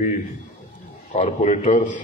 Corporators,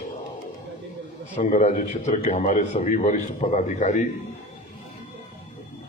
संघ राज्य क्षेत्र के हमारे सभी वरिष्ठ पदाधिकारी,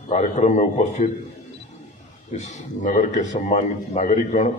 कार्यक्रम में उपस्थित इस नगर के सम्मानित नागरिकगण,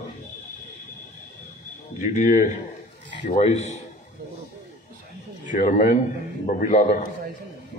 जीडीए की वाइस चेयरमैन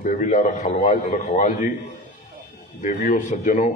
बेबीला रखवाल जी, देवियों, सज्जनों,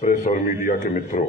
प्रेस और मीडिया के मित्रों,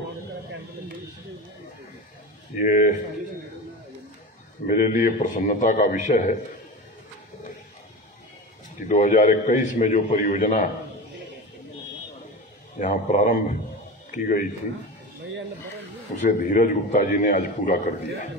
ये मेरे लिए प्रसन्नता का विषय है कि 2021 में जो परियोजना यहां प्रारंभ की गई थी उसे धीरज गुप्ता जी ने आज पूरा कर दिया है।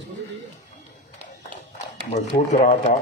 मैं सोच रहा था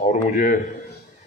और मुझे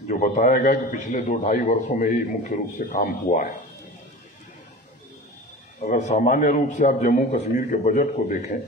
जो बताया गया कि पिछले 2-2.5 वर्षों में ही मुख्य रूप से काम हुआ है। अगर सामान्य रूप से आप जम्मू कश्मीर के बजट को देखें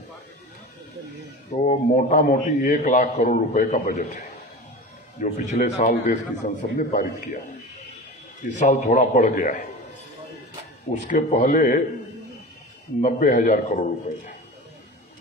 तो मोटा मोटी 1 लाख करोड़ रुपए का बजट है जो पिछले साल देश की संसद ने पारित किया। इस साल थोड़ा बढ़ गया है। उसके पहले 90,000 करोड़ रुपए थे।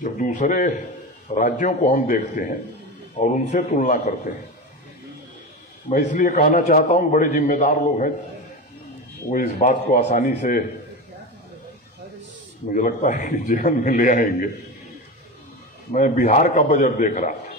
जब दूसरे राज्यों को हम देखते हैं और उनसे तुलना करते हैं, मैं इसलिए कहना चाहता हूं, बड़े जिम्मेदार लोग हैं, वो इस बात को आसानी से मुझे लगता है कि जीवन में ले आएंगे। मैं बिहार का बजट देख रहा था,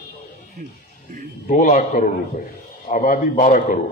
2 लाख करोड़ रुपए, आबादी 12 करोड़,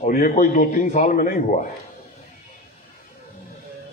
और ये कोई 2-3 साल में नहीं हुआ है।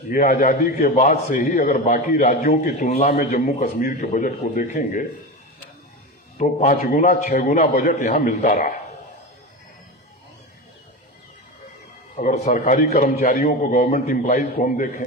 ये आजादी के बाद से ही अगर बाकी राज्यों की तुलना में जम्मू कश्मीर के बजट को देखेंगे तो 5 गुना 6 गुना बजट यहां मिलता रहा है। अगर सरकारी कर्मचारियों को, गवर्नमेंट एम्प्लॉइज को हम देखें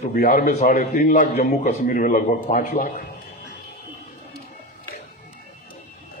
तो बिहार में 3.5 लाख, जम्मू कश्मीर में लगभग 5 लाख।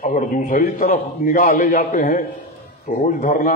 अगर दूसरी तरफ निगाह ले जाते हैं तो रोज धरना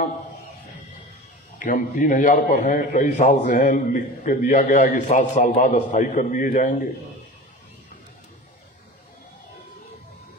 कि हम 3,000 पर हैं, कई साल से हैं, लिख के दिया गया है कि 7 साल बाद अस्थायी कर दिए जाएंगे।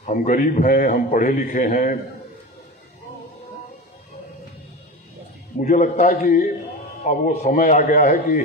हम गरीब हैं, हम पढ़े लिखे हैं। मुझे लगता है कि अब वो समय आ गया है कि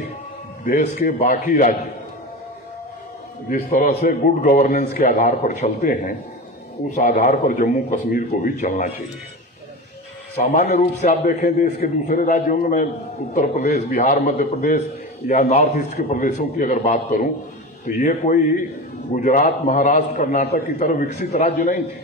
देश के बाकी राज्य जिस तरह से गुड गवर्नेंस के आधार पर चलते हैं, उस आधार पर जम्मू कश्मीर को भी चलना चाहिए। सामान्य रूप से आप देखें देश के दूसरे राज्यों में, मैं उत्तर प्रदेश, बिहार, मध्य प्रदेश या नॉर्थ ईस्ट के प्रदेशों की अगर बात करूं तो ये कोई गुजरात, महाराष्ट्र, कर्नाटक की तरह विकसित राज्य नहीं थे।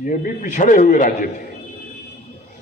ये भी पिछड़े हुए राज्य थे।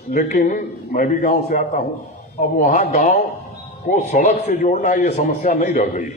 लेकिन मैं भी गांव से आता हूं, अब वहां गांव को सड़क से जोड़ना ये समस्या नहीं रह गई।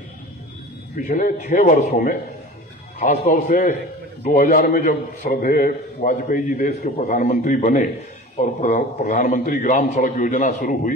पिछले 6 वर्षों में, खासतौर से 2000 में जब श्रद्धेय वाजपेयी जी देश के प्रधानमंत्री बने और प्रधानमंत्री ग्राम सड़क योजना शुरू हुई,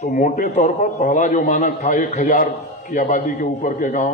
तो मोटे तौर पर पहला जो मानक था 1000 की आबादी के ऊपर के गांव,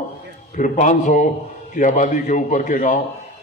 फिर 500 की आबादी के ऊपर के गांव,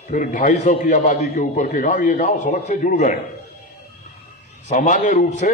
फिर 250 की आबादी के ऊपर के गांव, ये गांव सड़क से जुड़ गए। सामान्य रूप से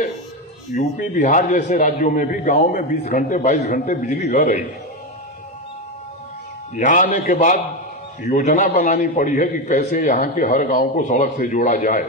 यूपी, बिहार जैसे राज्यों में भी गांव में 20 घंटे 22 घंटे बिजली रह रही है। यहां आने के बाद योजना बनानी पड़ी है कि कैसे यहां के हर गांव को सड़क से जोड़ा जाए,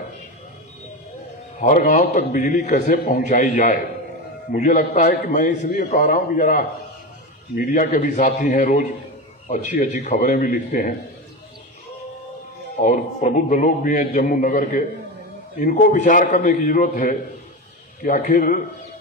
हर गांव तक बिजली कैसे पहुंचाई जाए। मुझे लगता है कि मैं इसलिए कह रहा हूं कि जरा मीडिया के भी साथी हैं, रोज अच्छी अच्छी खबरें भी लिखते हैं और प्रबुद्ध लोग भी हैं जम्मू नगर के, इनको विचार करने की जरूरत है कि आखिर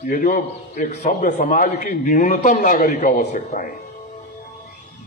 ये जो एक सभ्य समाज की न्यूनतम नागरिक आवश्यकताएं,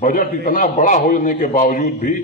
बजट इतना बड़ा होने के बावजूद भी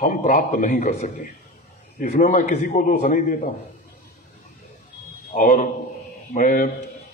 हम प्राप्त नहीं कर सके। इसमें मैं किसी को दोष नहीं देता हूं और मैं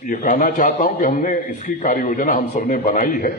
ये कहना चाहता हूं कि हमने इसकी कार्य योजना हम सबने बनाई है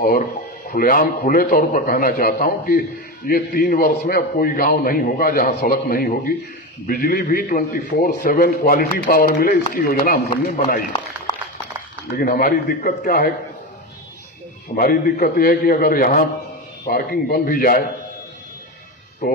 और खुलेआम, खुले तौर पर कहना चाहता हूं कि ये 3 वर्ष में अब कोई गांव नहीं होगा जहां सड़क नहीं होगी। बिजली भी 24/7 क्वालिटी पावर मिले, इसकी योजना हम सबने बनाई है। लेकिन हमारी दिक्कत क्या है? हमारी दिक्कत यह है कि अगर यहां पार्किंग बन भी जाए तो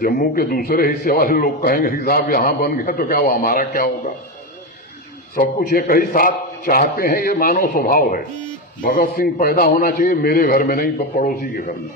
जम्मू के दूसरे हिस्से वाले लोग कहेंगे कि साहब यहां बन गया तो क्या वो हमारा क्या होगा। सब कुछ एक ही साथ चाहते हैं, ये मानव स्वभाव है। भगत सिंह पैदा होना चाहिए मेरे घर में, नहीं पड़ोसी के घर में,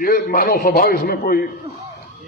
ये मानव स्वभाव, इसमें कोई।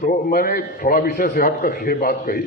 तो मैंने थोड़ा विषय से हटकर ये बात कही।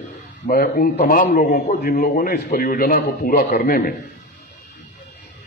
मैं उन तमाम लोगों को जिन लोगों ने इस परियोजना को पूरा करने में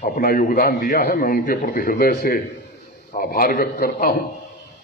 अपना योगदान दिया है, मैं उनके प्रति हृदय से आभार व्यक्त करता हूं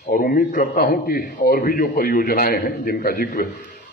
और उम्मीद करता हूं कि और भी जो परियोजनाएं हैं जिनका जिक्र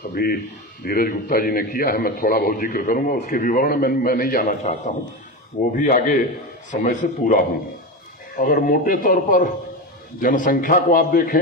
अभी धीरज गुप्ता जी ने किया है, मैं थोड़ा बहुत जिक्र करूंगा, उसके विवरण में मैं नहीं जाना चाहता हूं, वो भी आगे समय से पूरा होंगे। अगर मोटे तौर पर जनसंख्या को आप देखें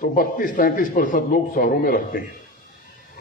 तो 32-33% लोग शहरों में रहते हैं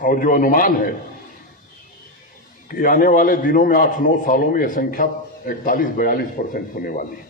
और जो अनुमान है कि आने वाले दिनों में 8-9 सालों में यह संख्या 41-42% होने वाली है।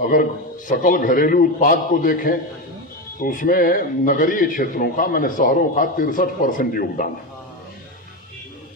अगर सकल घरेलू उत्पाद को देखें तो उसमें नगरीय क्षेत्रों का, माने शहरों का 63% योगदान है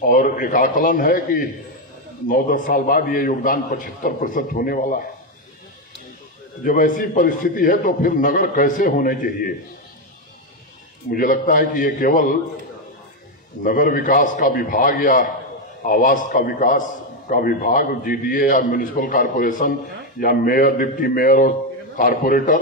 और एक आकलन है कि 9-10 साल बाद ये योगदान 75% होने वाला है। जब ऐसी परिस्थिति है तो फिर नगर कैसे होने चाहिए? मुझे लगता है कि ये केवल नगर विकास का विभाग या आवास का विकास का विभाग, जीडीए या म्युनिसिपल कॉर्पोरेशन या मेयर, डिप्टी मेयर और कॉर्पोरेटर,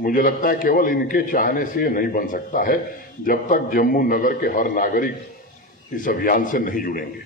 मुझे लगता है केवल इनके चाहने से ये नहीं बन सकता है जब तक जम्मू नगर के हर नागरिक इस अभियान से नहीं जुड़ेंगे।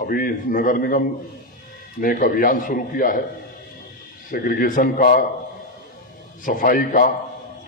अभी नगर निगम ने एक अभियान शुरू किया है सेग्रीगेशन का, सफाई का।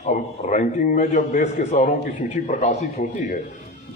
अब रैंकिंग में जब देश के शहरों की सूची प्रकाशित होती है,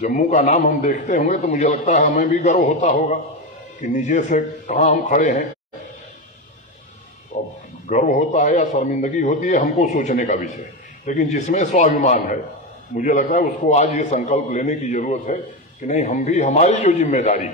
जम्मू का नाम हम देखते होंगे तो मुझे लगता है हमें भी गर्व होता होगा कि नीचे से कहां हम खड़े हैं। अब गर्व होता है या शर्मिंदगी होती है, हमको सोचने का विषय, लेकिन जिसमें स्वाभिमान है, मुझे लगता है उसको आज ये संकल्प लेने की जरूरत है कि नहीं, हम भी, हमारी जो जिम्मेदारी,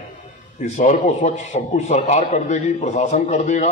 इस शहर को स्वच्छ सब कुछ सरकार कर देगी, प्रशासन कर देगा,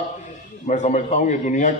मैं समझता हूं ये दुनिया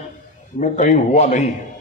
में कहीं हुआ नहीं है।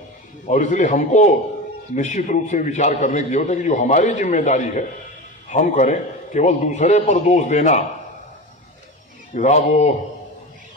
और इसलिए हमको निश्चित रूप से विचार करने की जरूरत है कि जो हमारी जिम्मेदारी है हम करें। केवल दूसरे पर दोष देना कि साहब वो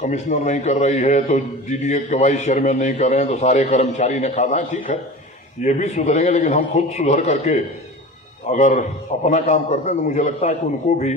कमिश्नर नहीं कर रही है तो जीडीए के वाइस चेयरमैन नहीं कर रहे हैं तो सारे कर्मचारी ने खाना, ठीक है, ये भी सुधरेंगे, लेकिन हम खुद सुधर करके अगर अपना काम करते हैं तो मुझे लगता है कि उनको भी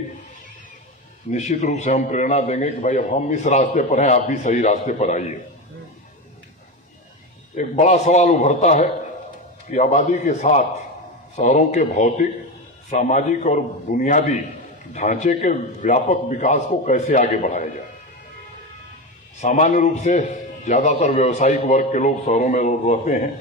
निश्चित रूप से हम प्रेरणा देंगे कि भाई अब हम इस रास्ते पर हैं, आप भी सही रास्ते पर आइए। एक बड़ा सवाल उभरता है कि आबादी के साथ शहरों के भौतिक, सामाजिक और बुनियादी ढांचे के व्यापक विकास को कैसे आगे बढ़ाया जाए। सामान्य रूप से ज्यादातर व्यावसायिक वर्ग के लोग शहरों में रहते हैं,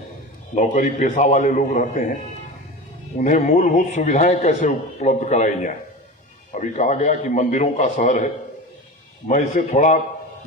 नौकरी पेशा वाले लोग रहते हैं, उन्हें मूलभूत सुविधाएं कैसे उपलब्ध कराई जाए। अभी कहा गया कि मंदिरों का शहर है, मैं इससे थोड़ा,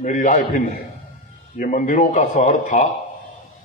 मेरी राय भिन्न है। ये मंदिरों का शहर था,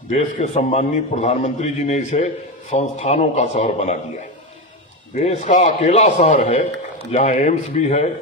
देश के सम्माननीय प्रधानमंत्री जी ने इसे संस्थानों का शहर बना दिया है। देश का अकेला शहर है जहां एम्स भी है,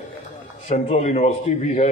सेंट्रल यूनिवर्सिटी भी है,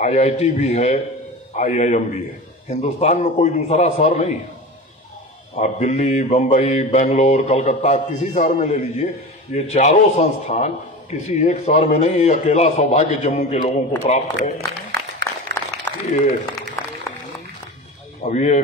आईआईटी भी है, आईआईएम भी है। हिंदुस्तान में कोई दूसरा शहर नहीं है। आप दिल्ली, बंबई, बेंगलोर, कलकत्ता, किसी शहर में ले लीजिए, ये चारों संस्थान किसी एक शहर में नहीं। ये अकेला सौभाग्य जम्मू के लोगों को प्राप्त है। अब ये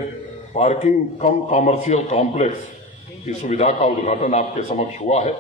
पार्किंग कम कॉमर्शियल कॉम्प्लेक्स की सुविधा का उद्घाटन आपके समक्ष हुआ है।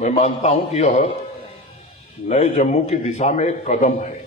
मैं मानता हूं कि यह नए जम्मू की दिशा में एक कदम है।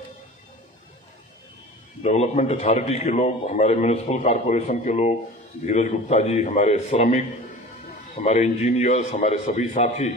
डेवलपमेंट अथॉरिटी के लोग, हमारे म्युनिसिपल कॉर्पोरेशन के लोग, धीरज गुप्ता जी, हमारे श्रमिक, हमारे इंजीनियर्स, हमारे सभी साथी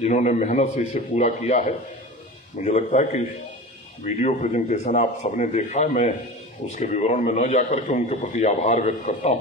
जिन्होंने मेहनत से इसे पूरा किया है, मुझे लगता है कि वीडियो प्रेजेंटेशन आप सबने देखा है, मैं उसके विवरण में न जाकर के उनके प्रति आभार व्यक्त करता हूं।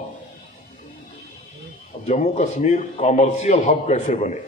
अब जम्मू कश्मीर कॉमर्शियल हब कैसे बने,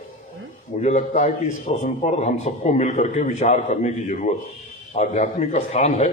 मुझे लगता है कि इस प्रश्न पर हम सबको मिलकर के विचार करने की जरूरत है। आध्यात्मिक स्थान है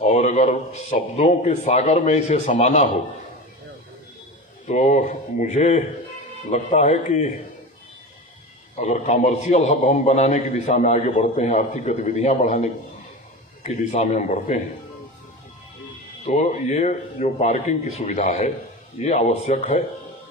और अगर शब्दों के सागर में इसे समाना हो तो मुझे लगता है कि अगर कॉमर्शियल हब हम बनाने की दिशा में आगे बढ़ते हैं, आर्थिक गतिविधियां बढ़ाने की दिशा में हम बढ़ते हैं, तो ये जो पार्किंग की सुविधा है ये आवश्यक है।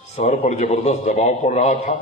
शहर पर जबरदस्त दबाव पड़ रहा था,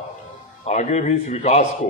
आगे भी इस विकास को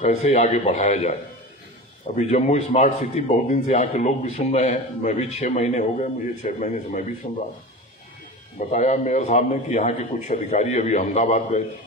कैसे आगे बढ़ाया जाए। अभी जम्मू स्मार्ट सिटी बहुत दिन से यहाँ के लोग भी सुन रहे हैं, मैं भी 6 महीने हो गए, मुझे 6 महीने से मैं भी सुन रहा हूं। बताया मेयर साहब ने कि यहाँ के कुछ अधिकारी अभी अहमदाबाद गए थे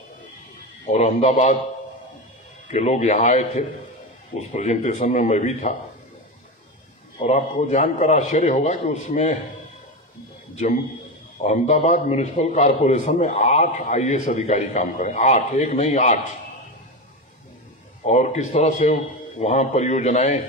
और अहमदाबाद के लोग यहाँ आए थे, उस प्रेजेंटेशन में मैं भी था और आपको जानकर आश्चर्य होगा कि उसमें अहमदाबाद म्युनिसिपल कॉर्पोरेशन में 8 आईएएस अधिकारी काम करें, 8, एक नहीं 8, और किस तरह से वहां परियोजनाएं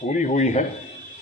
पूरी हुई हैं,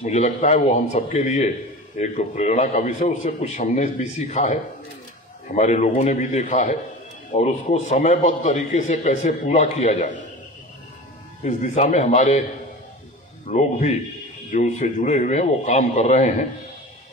मुझे लगता है वो हम सबके लिए एक प्रेरणा का विषय। उससे कुछ हमने भी सीखा है, हमारे लोगों ने भी देखा है, और उसको समयबद्ध तरीके से कैसे पूरा किया जाए, इस दिशा में हमारे लोग भी जो उससे जुड़े हुए हैं वो काम कर रहे हैं।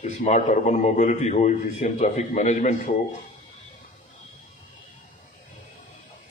स्मार्ट अर्बन मोबिलिटी हो, इफिशिएंट ट्रैफिक मैनेजमेंट हो।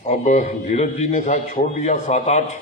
अब धीरज जी ने शायद छोड़ दिया 7-8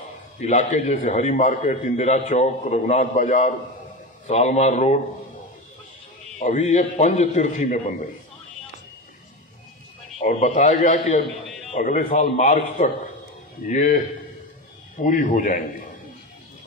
इलाके, जैसे हरी मार्केट, इंदिरा चौक, रघुनाथ बाजार, सालमार रोड, अभी ये पंज तीर्थी में बन रही, और बताया गया कि अगले साल मार्च तक ये पूरी हो जाएंगी।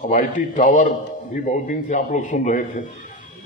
अब आईटी टावर भी बहुत दिन से आप लोग सुन रहे थे,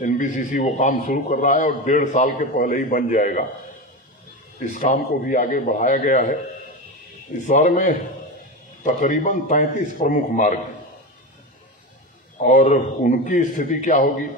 एनबीसीसी वो काम शुरू कर रहा है और 1.5 साल के पहले ही बन जाएगा। इस काम को भी आगे बढ़ाया गया है। इस शहर में तकरीबन 33 प्रमुख मार्ग हैं, और उनकी स्थिति क्या होगी।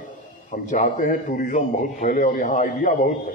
हम चाहते हैं टूरिज्म बहुत फैले, और यहाँ आइडिया बहुत है।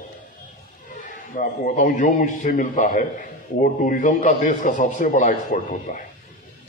मैं आपको बताऊं, जो मुझसे मिलता है वो टूरिज्म का देश का सबसे बड़ा एक्सपर्ट होता है,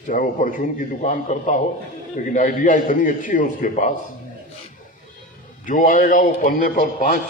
चाहे वो परचून की दुकान करता हो, लेकिन आइडिया इतनी अच्छी है उसके पास, जो आएगा वो पन्ने पर 5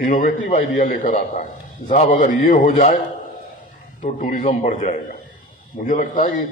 इनोवेटिव आइडिया लेकर आता है। साहब अगर ये हो जाए तो टूरिज्म बढ़ जाएगा। मुझे लगता है कि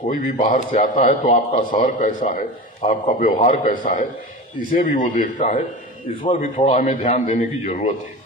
कोई भी बाहर से आता है तो आपका शहर कैसा है, आपका व्यवहार कैसा है, इसे भी वो देखता है। इस पर भी थोड़ा हमें ध्यान देने की जरूरत है।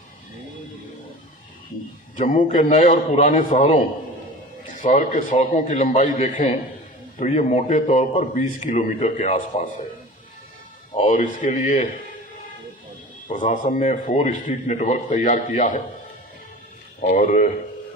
जम्मू के नए और पुराने शहर के सड़कों की लंबाई देखें तो ये मोटे तौर पर 20 किलोमीटर के आसपास है, और इसके लिए प्रशासन ने 4 स्ट्रीट नेटवर्क तैयार किया है, और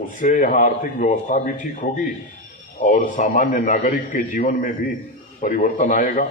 उससे यहाँ आर्थिक व्यवस्था भी ठीक होगी और सामान्य नागरिक के जीवन में भी परिवर्तन आएगा।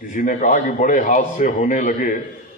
किसी ने कहा कि बड़े हादसे होने लगे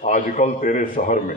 आजकल तेरे शहर में,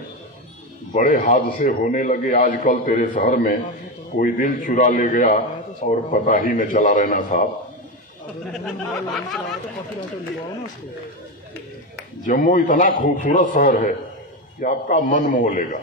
बड़े हादसे होने लगे आजकल तेरे शहर में, कोई दिल चुरा ले गया और पता ही न चला। रहना साहब, जम्मू इतना खूबसूरत शहर है कि आपका मन मोह लेगा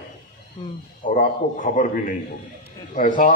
और आपको खबर भी नहीं होगी, ऐसा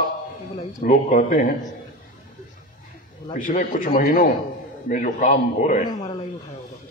लोग कहते हैं। पिछले कुछ महीनों में जो काम हो रहे हैं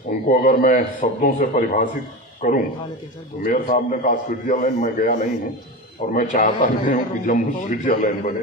उनको अगर मैं शब्दों से परिभाषित करूं तो मेयर साहब ने कहा स्विट्जरलैंड में गया नहीं हूं, और मैं चाहता नहीं हूं कि जम्मू स्विट्जरलैंड बने,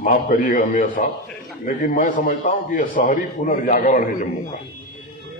माफ करिएगा मेयर साहब, लेकिन मैं समझता हूं कि यह शहरी पुनर्जागरण है जम्मू का,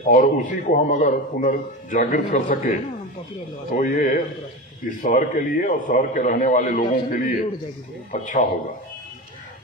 और उसी को हम अगर पुनर्जागृत कर सके तो ये इस शहर के लिए और शहर के रहने वाले लोगों के लिए अच्छा होगा।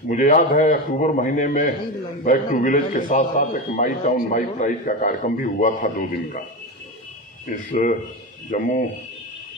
मुझे याद है अक्टूबर महीने में बैक टू विलेज के साथ साथ एक माई टाउन माई प्राइड का कार्यक्रम भी हुआ था 2 दिन का। इस जम्मू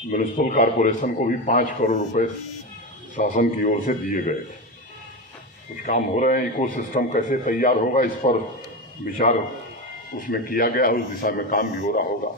म्युनिसिपल कॉरपोरेशन को भी 5 करोड़ रुपए शासन की ओर से दिए गए। कुछ काम हो रहे हैं, इकोसिस्टम कैसे तैयार होगा इस पर विचार उसमें किया गया, उस दिशा में काम भी हो रहा होगा,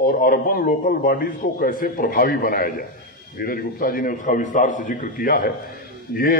और अर्बन लोकल बॉडीज को कैसे प्रभावी बनाया जाए। धीरज गुप्ता जी ने उसका विस्तार से जिक्र किया है। ये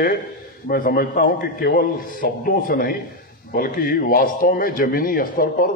मैं समझता हूं कि केवल शब्दों से नहीं बल्कि वास्तव में जमीनी स्तर पर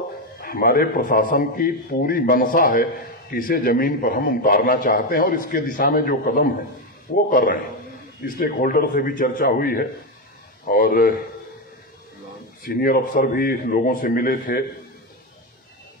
हमारे प्रशासन की पूरी मनसा है कि इसे जमीन पर हम उतारना चाहते हैं, और इसके दिशा में जो कदम है वो कर रहे हैं। स्टेक होल्डर से भी चर्चा हुई है, और सीनियर अफसर भी लोगों से मिले थे।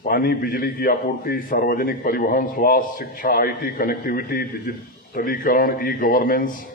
पानी, बिजली की आपूर्ति, सार्वजनिक परिवहन, स्वास्थ्य, शिक्षा, आईटी, कनेक्टिविटी, डिजिटलीकरण, ई गवर्नेंस,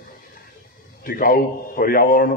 टिकाऊ पर्यावरण,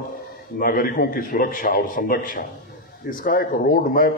नागरिकों की सुरक्षा और संरक्षा, इसका एक रोड मैप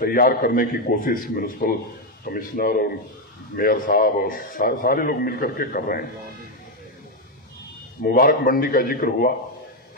तैयार करने की कोशिश म्युनिसिपल कमिश्नर और मेयर साहब और सारे लोग मिलकर के कर रहे हैं। मुबारक मंडी का जिक्र हुआ,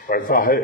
पैसा है,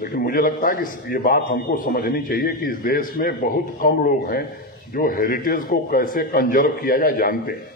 लेकिन मुझे लगता है कि ये बात हमको समझनी चाहिए कि इस देश में बहुत कम लोग हैं जो हेरिटेज को कैसे कंजर्व किया जाए जानते हैं।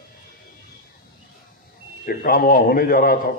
एक काम वहां होने जा रहा था,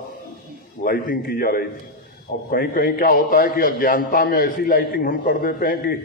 लाइटिंग की जा रही थी, और कहीं कहीं क्या होता है कि अज्ञानता में ऐसी लाइटिंग हम कर देते हैं कि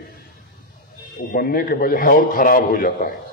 वो बनने के बजाय और खराब हो जाता है।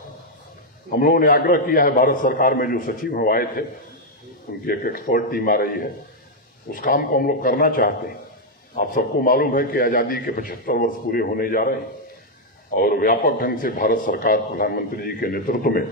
हम लोगों ने आग्रह किया है, भारत सरकार में जो सचिव हम आए थे उनकी एक एक्सपर्ट टीम आ रही है, उस काम को हम लोग करना चाहते हैं। आप सबको मालूम है कि आजादी के 75 वर्ष पूरे होने जा रहे हैं, और व्यापक ढंग से भारत सरकार प्रधानमंत्री जी के नेतृत्व में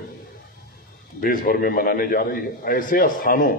देश भर में मनाने जा रही है। ऐसे स्थानों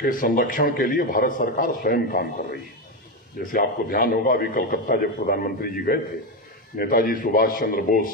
के संरक्षण के लिए भारत सरकार स्वयं काम कर रही है। जैसे आपको ध्यान होगा, अभी कलकत्ता जब प्रधानमंत्री जी गए थे, नेताजी सुभाष चंद्र बोस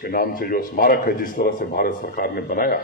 के नाम से जो स्मारक है जिस तरह से भारत सरकार ने बनाया,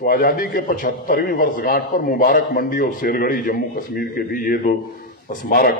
तो आजादी के 75वीं वर्षगांठ पर मुबारक मंडी और शेरगढ़ी जम्मू कश्मीर के भी ये 2 स्मारक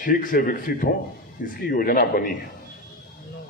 ठीक से विकसित हों, इसकी योजना बनी है।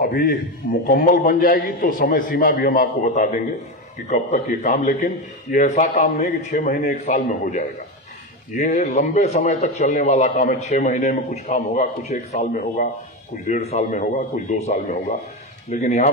अभी मुकम्मल बन जाएगी तो समय सीमा भी हम आपको बता देंगे कि कब तक ये काम, लेकिन ये ऐसा काम नहीं कि 6 महीने 1 साल में हो जाएगा। ये लंबे समय तक चलने वाला काम है। 6 महीने में कुछ काम होगा, कुछ 1 साल में होगा, कुछ 1.5 साल में होगा, कुछ 2 साल में होगा, लेकिन यहाँ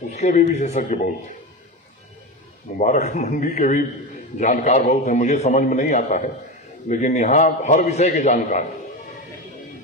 उसके भी विशेषज्ञ बहुत हैं, मुबारक मंडी के भी जानकार बहुत हैं। मुझे समझ में नहीं आता है, लेकिन यहाँ हर विषय के जानकार,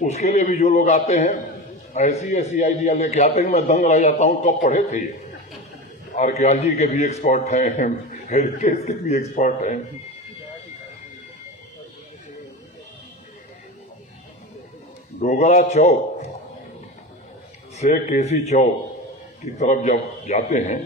उसके लिए भी जो लोग आते हैं ऐसी आइडिया लेके आते हैं, मैं दंग रह जाता हूँ कब पढ़े थे ये। आर्कियोलॉजी के भी एक्सपर्ट हैं, हेरिटेज के भी एक्सपर्ट हैं। डोगरा चौक से केसी चौक की तरफ जब जाते हैं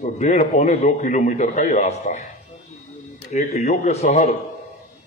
तो 1.5-2 किलोमीटर का ये रास्ता है। एक योग्य शहर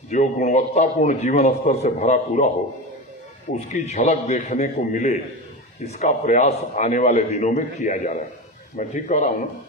जो गुणवत्तापूर्ण जीवन स्तर से भरा पूरा हो, उसकी झलक देखने को मिले, इसका प्रयास आने वाले दिनों में किया जा रहा है। मैं ठीक कह रहा हूं ना?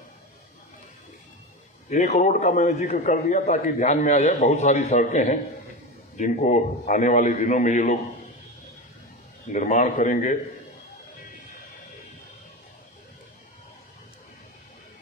एक रोड का मैंने जिक्र कर दिया ताकि ध्यान में आ जाए। बहुत सारी सड़कें हैं जिनको आने वाले दिनों में ये लोग निर्माण करेंगे।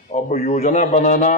अब योजना बनाना,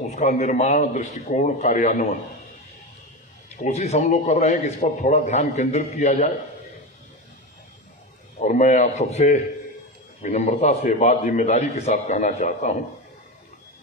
उसका निर्माण, दृष्टिकोण, कार्यान्वयन, कोशिश हम लोग कर रहे हैं कि इस पर थोड़ा ध्यान केंद्रित किया जाए। और मैं आप सबसे विनम्रता से बात जिम्मेदारी के साथ कहना चाहता हूं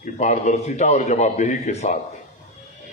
कि पारदर्शिता और जवाबदेही के साथ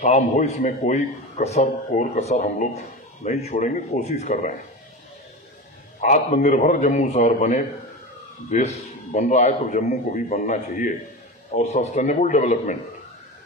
काम हो, इसमें कोई कसर हम लोग नहीं छोड़ेंगे। कोशिश कर रहे हैं आत्मनिर्भर जम्मू शहर बने। देश बन रहा है तो जम्मू को भी बनना चाहिए। और सस्टेनेबल डेवलपमेंट,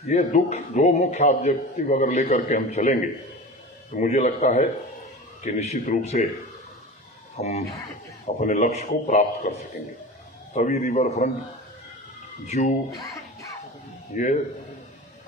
ये 2 मुख्य ऑब्जेक्टिव अगर लेकर के हम चलेंगे तो मुझे लगता है कि निश्चित रूप से हम अपने लक्ष्य को प्राप्त कर सकेंगे। तभी रिवर फ्रंट, जू, ये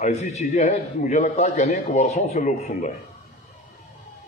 ऐसी चीजें हैं, मुझे लगता है कि अनेक वर्षों से लोग सुन रहे हैं।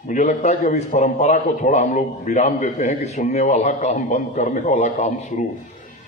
मुझे लगता है कि अब इस परंपरा को थोड़ा हम लोग विराम देते हैं कि सुनने वाला काम बंद, करने वाला काम शुरू।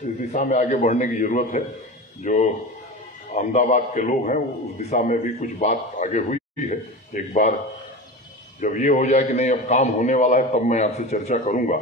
इस दिशा में आगे बढ़ने की जरूरत है। जो अहमदाबाद के लोग हैं उस दिशा में भी कुछ बात आगे हुई है। एक बार जब ये हो जाए कि नहीं अब काम होने वाला है, तब मैं आपसे चर्चा करूंगा।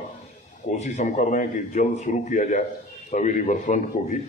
कोशिश हम कर रहे हैं कि जल्द शुरू किया जाए। तभी रिवर फ्रंट को भी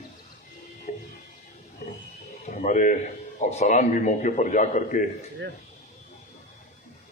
हमारे अफसरान भी मौके पर जा करके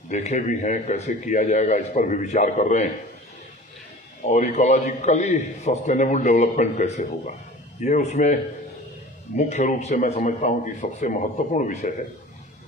देखे भी हैं कैसे किया जाएगा, इस पर भी विचार कर रहे हैं। और इकोलॉजिकली सस्टेनेबल डेवलपमेंट कैसे होगा, ये उसमें मुख्य रूप से मैं समझता हूं कि सबसे महत्वपूर्ण विषय है।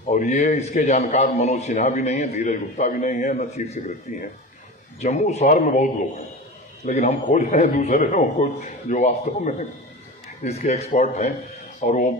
और ये इसके जानकार मनोज सिन्हा भी नहीं है, धीरज गुप्ता भी नहीं है, न चीफ सेक्रेटरी है। जम्मू शहर में बहुत लोग हैं, लेकिन हम खोज रहे हैं दूसरे लोगों को जो वास्तव में इसके एक्सपर्ट हैं, और वो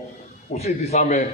उसी दिशा में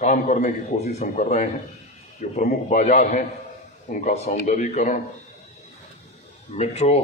काम करने की कोशिश हम कर रहे हैं। जो प्रमुख बाजार हैं उनका सौंदर्यीकरण, मेट्रो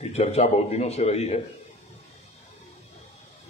की चर्चा बहुत दिनों से रही है।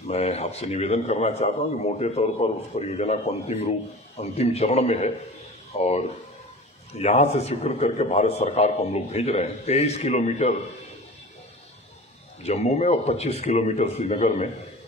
मैं आपसे निवेदन करना चाहता हूं कि मोटे तौर पर उस परियोजना को अंतिम चरण में है, और यहां से स्वीकृत करके भारत सरकार को हम लोग भेज रहे हैं। 23 किलोमीटर जम्मू में और 25 किलोमीटर श्रीनगर में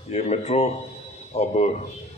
ये मेट्रो अब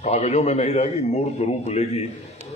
कागजों में नहीं रहेगी, मूर्त रूप लेगी,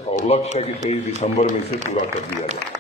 और लक्ष्य है कि 23 दिसंबर में इसे पूरा कर दिया जाए।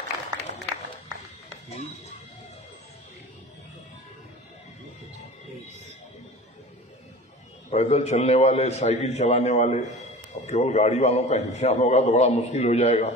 पैदल चलने वाले, साइकिल चलाने वाले, अब केवल गाड़ी वालों का इंतजाम होगा तो बड़ा मुश्किल हो जाएगा।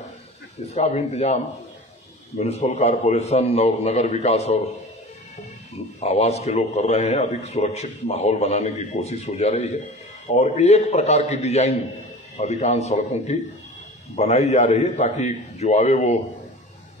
इसका भी इंतजाम म्युनिसिपल कॉरपोरेशन और नगर विकास और आवास के लोग कर रहे हैं। अधिक सुरक्षित माहौल बनाने की कोशिश हो जा रही है, और एक प्रकार की डिजाइन अधिकांश सड़कों की बनाई जा रही है ताकि जो आवे वो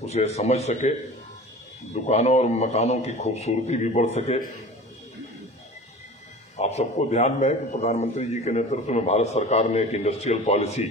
उसे समझ सके, दुकानों और मकानों की खूबसूरती भी बढ़ सके। आप सबको ध्यान में है कि प्रधानमंत्री जी के नेतृत्व में भारत सरकार ने एक इंडस्ट्रियल पॉलिसी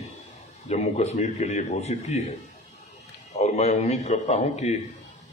जम्मू कश्मीर के लिए घोषित की है, और मैं उम्मीद करता हूं कि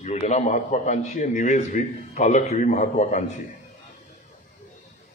योजना महत्वाकांक्षी है, निवेश भी का लक्ष्य भी महत्वाकांक्षी है।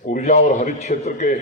ऊर्जा और हरित क्षेत्र के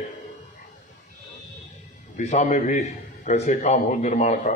दिशा में भी कैसे काम हो निर्माण का,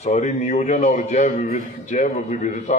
शहरी नियोजन और जैव विविधता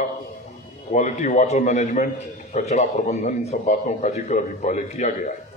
क्वालिटी वाटर मैनेजमेंट, कचरा प्रबंधन, इन सब बातों का जिक्र अभी पहले किया गया है।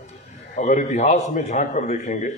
अगर इतिहास में झांक कर देखेंगे,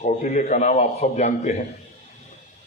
कौटिल्य का नाम आप सब जानते हैं।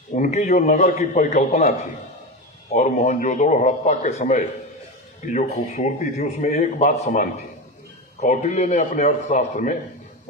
उनकी जो नगर की परिकल्पना थी और मोहनजोदड़ो हड़प्पा के समय की जो खूबसूरती थी, उसमें एक बात समान थी। कौटिल्य ने अपने अर्थशास्त्र में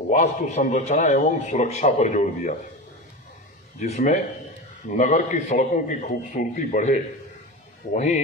वास्तु संरचना एवं सुरक्षा पर जोर दिया था, जिसमें नगर की सड़कों की खूबसूरती बढ़े। वहीं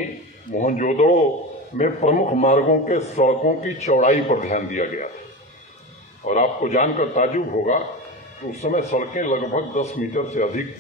मोहनजोदड़ो में प्रमुख मार्गों के सड़कों की चौड़ाई पर ध्यान दिया गया था। और आपको जानकर ताज्जुब होगा कि उस समय सड़कें लगभग 10 मीटर से अधिक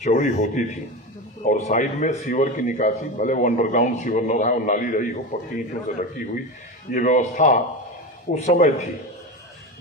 चौड़ी होती थी और साइड में सीवर की निकासी, भले वो अंडरग्राउंड सीवर न रहा और नाली रही हो, पक्की ईंटों से ढकी हुई, ये व्यवस्था उस समय थी।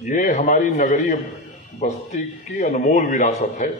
ये हमारी नगरीय बस्ती की अनमोल विरासत है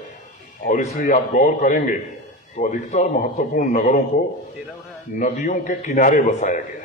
और इसलिए आप गौर करेंगे तो अधिकतर महत्वपूर्ण नगरों को नदियों के किनारे बसाया गया।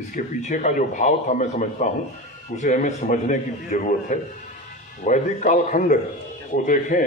इसके पीछे का जो भाव था, मैं समझता हूं, उसे हमें समझने की जरूरत है। वैदिक कालखंड को देखें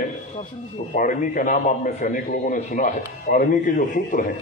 तो पाणिनि का नाम आप में से अनेक लोगों ने सुना है। पाणिनि के जो सूत्र हैं,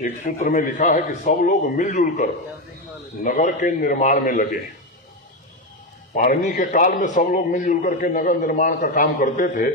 एक सूत्र में लिखा है कि सब लोग मिलजुल कर नगर के निर्माण में लगे। पाणिनि के काल में सब लोग मिलजुल करके नगर निर्माण का काम करते थे।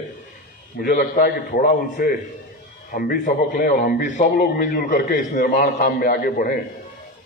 मुझे लगता है कि थोड़ा उनसे हम भी सबक लें और हम भी सब लोग मिलजुल करके इस निर्माण काम में आगे बढ़ें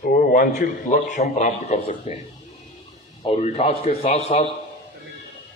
तो वांछित लक्ष्य हम प्राप्त कर सकते हैं। और विकास के साथ साथ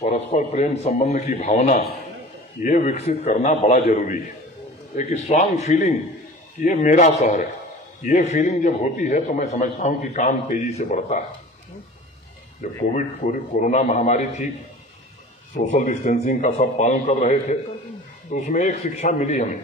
परस्पर प्रेम संबंध की भावना ये विकसित करना बड़ा जरूरी है। एक स्ट्रांग फीलिंग कि ये मेरा शहर है, ये फीलिंग जब होती है तो मैं समझता हूं कि काम तेजी से बढ़ता है। जब कोरोना महामारी थी, सोशल डिस्टेंसिंग का सब पालन कर रहे थे, तो उसमें एक शिक्षा मिली हमें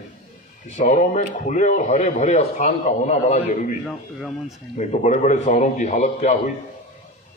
कि शहरों में खुले और हरे भरे स्थान का होना बड़ा जरूरी है। नहीं तो बड़े बड़े शहरों की हालत क्या हुई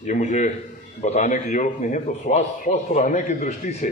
ये मुझे बताने की जरूरत नहीं है। तो स्वस्थ रहने की दृष्टि से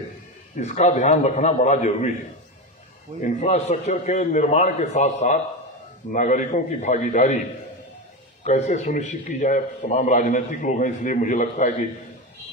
इसका ध्यान रखना बड़ा जरूरी है। इंफ्रास्ट्रक्चर के निर्माण के साथ साथ नागरिकों की भागीदारी कैसे सुनिश्चित की जाए। तमाम राजनीतिक लोग हैं, इसलिए मुझे लगता है कि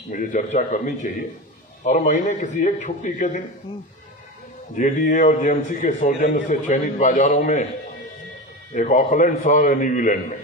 मुझे चर्चा करनी चाहिए। हर महीने किसी एक छुट्टी के दिन जेडीए और जेएमसी के सौजन्य से चयनित बाजारों में एक ऑकलैंड शहर है न्यूजीलैंड में,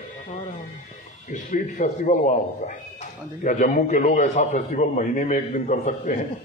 स्ट्रीट फेस्टिवल वहां होता है। क्या जम्मू के लोग ऐसा फेस्टिवल महीने में एक दिन कर सकते हैं?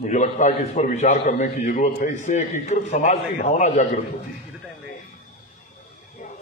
मुझे लगता है कि इस पर विचार करने की जरूरत है। इससे एकीकृत समाज की भावना जागृत होती है।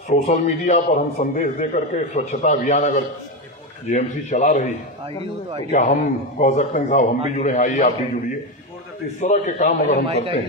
सोशल मीडिया पर हम संदेश देकर के स्वच्छता अभियान अगर जेएमसी चला रही है तो क्या हम कह सकते हैं साहब हम भी जुड़े, आइए आप भी जुड़िए। इस तरह के काम अगर हम करते हैं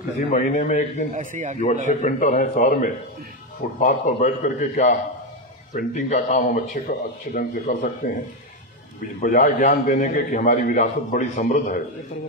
किसी महीने में एक दिन, जो अच्छे पेंटर हैं शहर में, फुटपाथ पर बैठ करके क्या पेंटिंग का काम हम अच्छे ढंग से कर सकते हैं। बजाय ज्ञान देने के कि हमारी विरासत बड़ी समृद्ध है,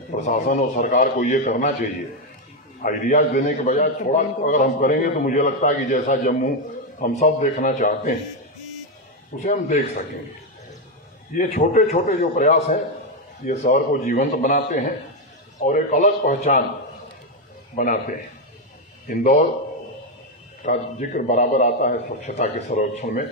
प्रशासन और सरकार को ये करना चाहिए। आइडियाज देने के बजाय थोड़ा अगर हम करेंगे तो मुझे लगता है कि जैसा जम्मू हम सब देखना चाहते हैं उसे हम देख सकेंगे। ये छोटे छोटे जो प्रयास हैं ये शहर को जीवंत बनाते हैं और एक अलग पहचान बनाते हैं। इंदौर का जिक्र बराबर आता है स्वच्छता के सर्वेक्षण में।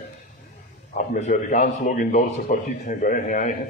आप में से अधिकांश लोग इंदौर से परिचित हैं, गए हैं, आए हैं।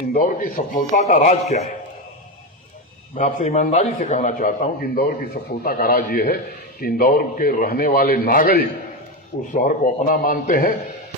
इंदौर की सफलता का राज क्या है? मैं आपसे ईमानदारी से कहना चाहता हूं कि इंदौर की सफलता का राज ये है कि इंदौर के रहने वाले नागरिक उस शहर को अपना मानते हैं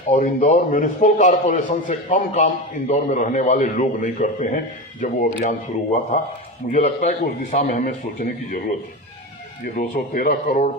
और इंदौर म्युनिसिपल कॉर्पोरेशन से कम काम इंदौर में रहने वाले लोग नहीं करते हैं। जब वो अभियान शुरू हुआ था, मुझे लगता है कि उस दिशा में हमें सोचने की जरूरत है। ये 213 करोड़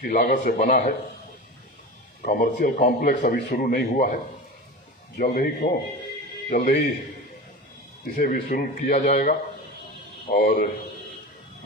की लागत से बना है। कमर्शियल कॉम्प्लेक्स अभी शुरू नहीं हुआ है, जल्द ही इसे भी शुरू किया जाएगा। और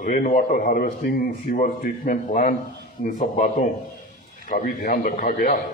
rain water harvesting, sewer treatment plant, इन सब बातों का भी ध्यान रखा गया है।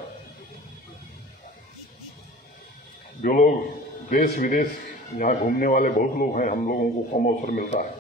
जो लोग देश विदेश यहाँ घूमने वाले बहुत लोग हैं, हम लोगों को कम अवसर मिलता है।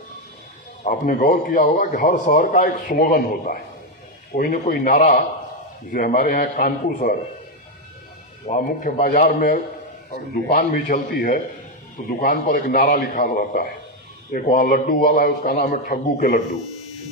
आपने गौर किया होगा कि हर शहर का एक स्लोगन होता है, कोई न कोई नारा। जैसे हमारे यहाँ कानपुर शहर है, वहाँ मुख्य बाजार में दुकान भी चलती है तो दुकान पर एक नारा लिखा रहता है। एक वहाँ लड्डू वाला है, उसका नाम है ठग्गू के लड्डू,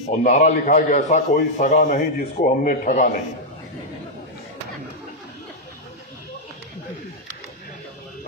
और नारा लिखा है कि ऐसा कोई सगा नहीं जिसको हमने ठगा नहीं।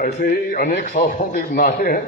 ऐसे ही अनेक शहरों के नारे हैं।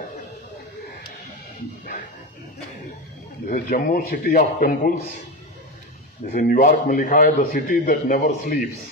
जैसे जम्मू सिटी ऑफ टेम्पल्स, जैसे न्यूयॉर्क में लिखा है द सिटी दैट नेवर स्लीप्स।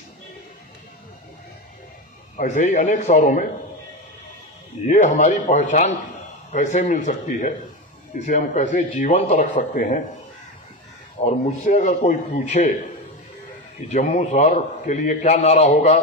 ऐसे ही अनेक शहरों में ये हमारी पहचान कैसे मिल सकती है, इसे हम कैसे जीवंत रख सकते हैं। और मुझसे अगर कोई पूछे कि जम्मू शहर के लिए क्या नारा होगा,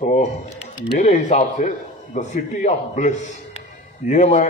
तो मेरे हिसाब से द सिटी ऑफ ब्लिस, ये मैं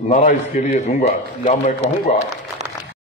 नारा इसके लिए दूंगा, या मैं कहूंगा